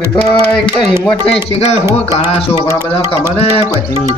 બેટો એક તો હિંમત નહીં છે કે હું ઘણા છોકરા બધા ખબર ને પછી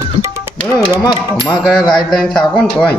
બોલો રમા ભમા કરે રાઈટ લાઈન થાકો ને તોય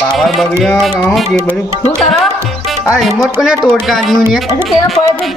પાવર બગડ્યો કહું જે બધું શું કરો? આ હિંમત કોને તોડ કાઢ્યું ને એટલે તેના પડે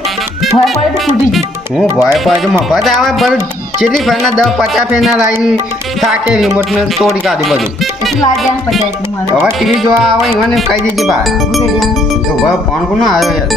તો ભય પડે તો ફૂટી ગયું. હું ભય પાડે મફત આવે પણ જેટલી ફેરના 10-50 ફેરના લાઈન થાકે રિમોટને તોડી કાઢ્યું બધું એટલે લાજ આમ પચાય તું મારે. હવે ટીવી જોવા આવે એને કહી દેજે બહાર શું કરી આમ? તો હવે ફોન કોનો આવ્યો યાર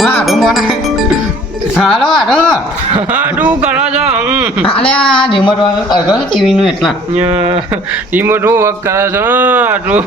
મારું મને હાલો હાલો શું કરો છો હાલે આ રિમોટ વાળો કરતો ટીવી નું એટલા રિમોટ હું વર્ક કરે છે આટલું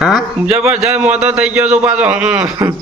હા જબરજસ્ત મોટો થઈ ગયો છું પાછો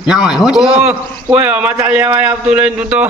ના હોય હું થયું? કોઈ સમાચાર લેવાય આવતું નહીં તું તો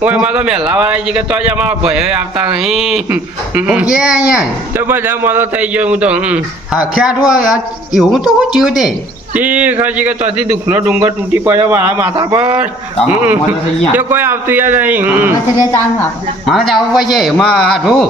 કોઈ એમાં તો મેલાવા છે કે તો જ અમારા ભય આવતા નહીં હું કે અહીંયા જબરજસ્ત મોટો થઈ ગયો હું તો હા ખ્યાલ એવું તો હું થયું તે ઠીક હજી કે તોથી દુઃખનો ડુંગર તૂટી પડ્યો મારા માથા પર મોટો થઈ ગયા તે કોઈ આવતું યાર નહીં એટલે તાનું આપણે. મારે જવું પડશે એમાં હાઠું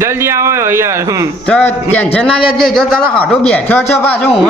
જલ્દી આવો યાર તો ટેન્શન ના લેજે જો તારો હાઠું બેઠો છો પાછું હું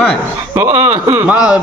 મારા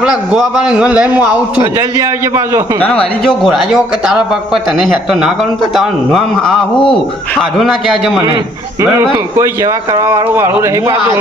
પેલા ગોવા લઈને હું આવું છું જલ્દી આવજે પાછો તને વળી જો ઘોડા જેવો કે તારા પગ પર તને હેડ તો ના કરું તો તારું નામ હું હાઠું ના કહેજે મને બરાબર કોઈ સેવા કરવા વાળું રહી પાછું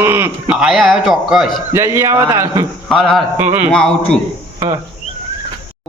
આયા ચોક્કસ જલ્દી આવો તાર હાલ હાલ હું આવું છું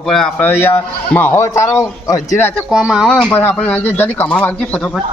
ઉપર આપણે યાર માહોલ તારો હજી રાતે કોમ આવે ને પછી આપણે આજે જલ્દી કમા વાગજે ફટોફટ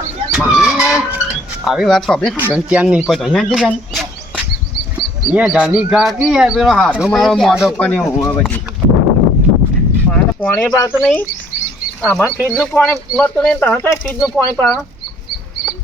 આવી વાત આપણે ત્યાં નહીં પડતો અહીંયા જ જાણી અહીંયા જાની ગાકી યાર પેલો હાથો મારો મોઢો પણ એવું હોય બધી મારે તો પાણી પાડતું નહીં અમારે ફ્રીજનું પાણી મળતું નહીં તમે તો ફ્રીજનું પાણી પાડો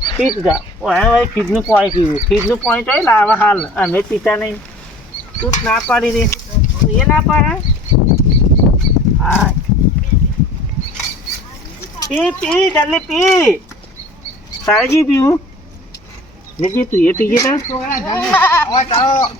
ફ્રીજ જા ભાઈ ફ્રીજનું પાણી પીવું ફ્રીજનું પાણી તો લાવે હાલ અમે પીતા નહીં તું જ ના પાડી દે એ ના પાડે હા પી પી જલ્દી પી તારજી પીવું લેજી તું એ પીજે તાર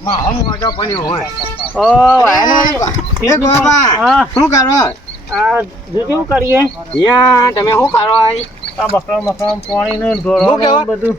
માહોલ મોઢો પણ એવું હોય ઓ હા શું કરો આ શું કરીએ યા તમે શું કરો આ બકરા પાણી ને હું ઢોરો કહેવા? બધું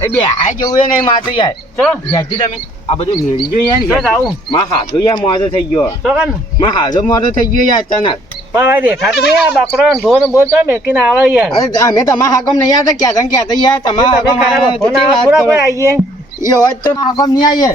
એ બે આ જેવું એ નહીં માતું યાર ચો યારથી તમે આ બધું મેળી ગયું યાર ચો જાવું માં હાથો યાર મોઢો થઈ ગયો ચો કન માં હાથો મોઢો થઈ ગયો યાર અચાનક પણ ભાઈ દેખાતું નહીં આ બકરો ને ઢોર ને બોલતો મેકીને આવે યાર અરે અમે તમારા હાકમ નહીં આવતા ક્યાં યાર તમારા તમે હાકમ ખરાબ ફોન આવે, થોડા કોઈ આવીએ એ હોય તો હાકમ નહીં આવીએ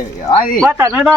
પણ તમે તો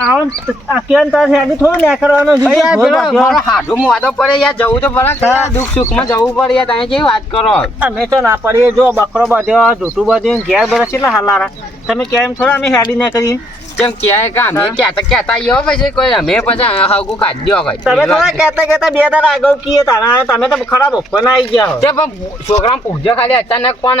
આવો ને આ કેમ તાર હેડી થોડું ના કરવાનું યાર મારો હાથો મોઢો પડે યાર જવું તો પડે કે યાર દુઃખ સુખમાં જવું પડે યાર તમે કેવી વાત કરો અમે તો ના પડીએ જો બકરો બાંધ્યો જૂઠું બાંધ્યું ઘેર બધા કેટલા હાલારા તમે કેમ થોડા અમે હેડી ના કરીએ કેમ ક્યાંય કે અમે કહેતા આવ્યો પછી કોઈ અમે પછી હગું કાઢ્યો હોય તમે થોડા કહેતા બે દાડા આગળ કીએ તારા તમે તો ખરાબ ઓપન આવી ગયા તે પણ છોકરા પૂછજો ખાલી અચાનક કોણ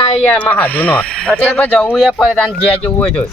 આવી યાર માં હાથું નો એટલે પછી જવું એ પડે તાને જ્યાં જવું હોય તો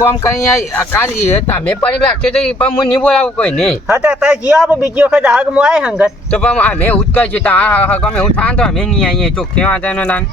કોમ કરી યાર કાલ તમે પડી રાખશો તો એ પણ હું નહીં બોલાવું કોઈ નહીં હા તો તારે જી આપો બીજી વખત આગ માં આવી હંગત તો પણ અમે એવું જ કહીશું તારા હગમ એવું થાય તો અમે નહીં આવીએ ચોખ્ખી વાત એનો તાન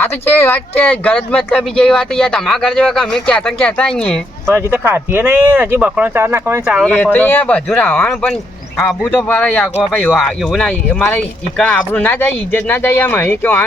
આ તો છે વાત છે ગરજ મતલબ જેવી વાત યાર તમારા ઘર જેવા કે અમે કહેતા આવીએ પણ હજી તો ખાધીએ નહીં હજી બકરો ચાર નાખવાની ચાલો એ તો નાખવાનો. અહીંયા બધું રહેવાનું પણ આબુ તો પડે યાર કહો ભાઈ એવું ના મારે ઈકણ આબરું ના જાય ઇજ્જત ના જાય એમાં એ કેવું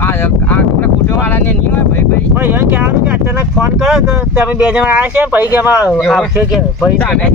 આ કુટુંબવાળાને નહીં હોય ભાઈ પણ એમ કહેવાનું કે અચાનક ફોન કરો કે તમે બે જણા આવ્યા છે પછી કે અમારે આવશે કે ભાઈ તમે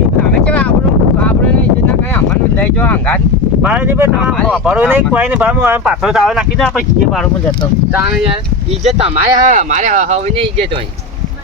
કેમ આપણે ઇજ્જત ના કરે અમારું લઈ જાઓ અંગાત મારે જે ભાઈ ભરો નહીં કોઈ નહીં ભાઈ હું પાથરો ચાવે નાખી દો પછી જીએ પાડું હું જતો તાને યાર ઇજ્જત તમારે હા અમારે હવે ને ઇજ્જત હોય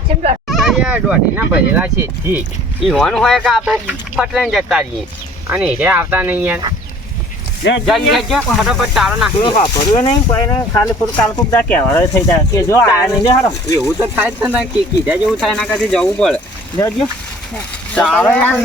કેમ દોડ? યાર દોઢીના ભરેલા છે જી એ હોવાનું હોય કે આપણે ફટલાઈને જતા રહીએ અને એ આવતા નહીં યાર જલ્દી જજો ફટાફટ ચાલો નાખી ભર્યો નહીં કોઈ ખાલી પૂરું કાલ ખૂબ દા કહેવાય થઈ જાય કે જો આ નહીં હારો એવું તો થાય જ ને કીધા જેવું થાય ના કાથી જવું પડે લેજો ચાલો યાર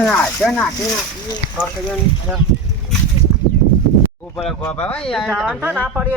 નાખી ઉપર ગોબા જવાનું તો ના પડી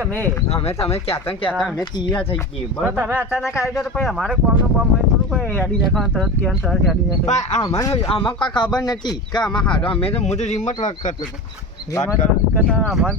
અમે તમે ક્યાં અમે તીયા થઈ ગઈ પણ તમે અચાનક આવી જાઓ તો પછી અમારે કોમનો બોમ હોય થોડું કોઈ હેડી નાખવાનું તરત કેમ તરત હેડી નાખે આમાં કોઈ ખબર નથી કે આમાં હાડો અમે તો હું રિમોટ વર્ક કરતો હતો અમને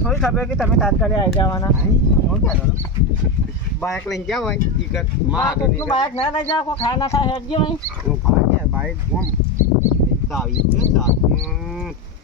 થોડી ખબર કે તમે તાત્કાલિક આવી જવાના બાઇક લઈને ગયા હોય ટિકટ કોકનું બાઇક ના લઈ જાઓ કોઈ ખાય ના થાય હેડજો નહીં બાઇક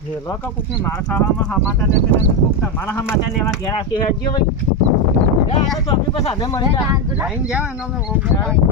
જે લોકો કોકને માર ખાવામાં સમાચાર લેતે કોક તમારા સમાચાર લેવા ઘેર આખી હેડજો ભાઈ તો આપણી પાસે સાધન મળી જાય લઈને ગયા સમાચાર લેતે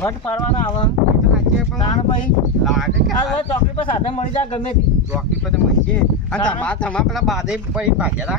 વટ ફરવાના આવે એ તો સાચી પણ તાણ પછી લાગે કે આ હવે ચોકડી પર સાધન મળી જાય ગમે તે ચોકી પર તો મળશે અને તમારા પેલા બાદે પડી પાછળ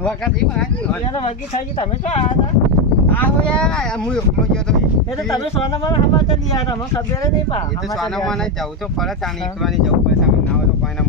વખત એ મારી એને વગી થઈ ગઈ તમે શું આવ્યા હતા આવો યાર હું એકલો ગયો તો એ તો તમે સોનામાં સમાચાર લઈ આવ્યા તમે ખબર નહીં પા એ તો સોનામાં ને જવું તો પડે ત્યાં એકવાની જવું પડે તમે ના હોય તો કોઈને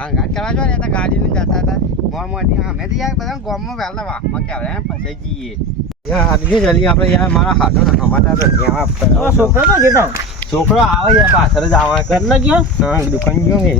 હંગાત કરવા જો ને ગાડી લઈને જતા હતા મોર મોટી અમે તો યાર બધા ગામમાં વહેલા વાહમાં કહેવાય ફસાઈ જઈએ યાર આજની જલ્દી આપણે યાર મારા હાથો સમાચાર તો ત્યાં છોકરો તો ગયો છોકરો આવે યાર પાછળ જ આવે ઘરના ગયો હા દુકાન ગયો ને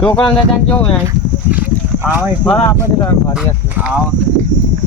છોકરા અંદર ત્યાં કેવું યાર આવે ફરા આપણે ફરી આવો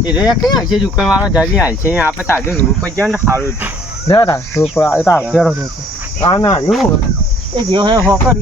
એ રે કઈ હશે દુકાન વાળો જલ્દી આવશે આપણે તાજું રૂપિયા જાય ને સારું લેતા છોકરો એ તો ફેરો છોકરો હા ના એવું એ ગયો હે હોકર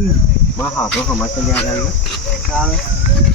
માં હાથો સમાચાર યાદ આવ્યો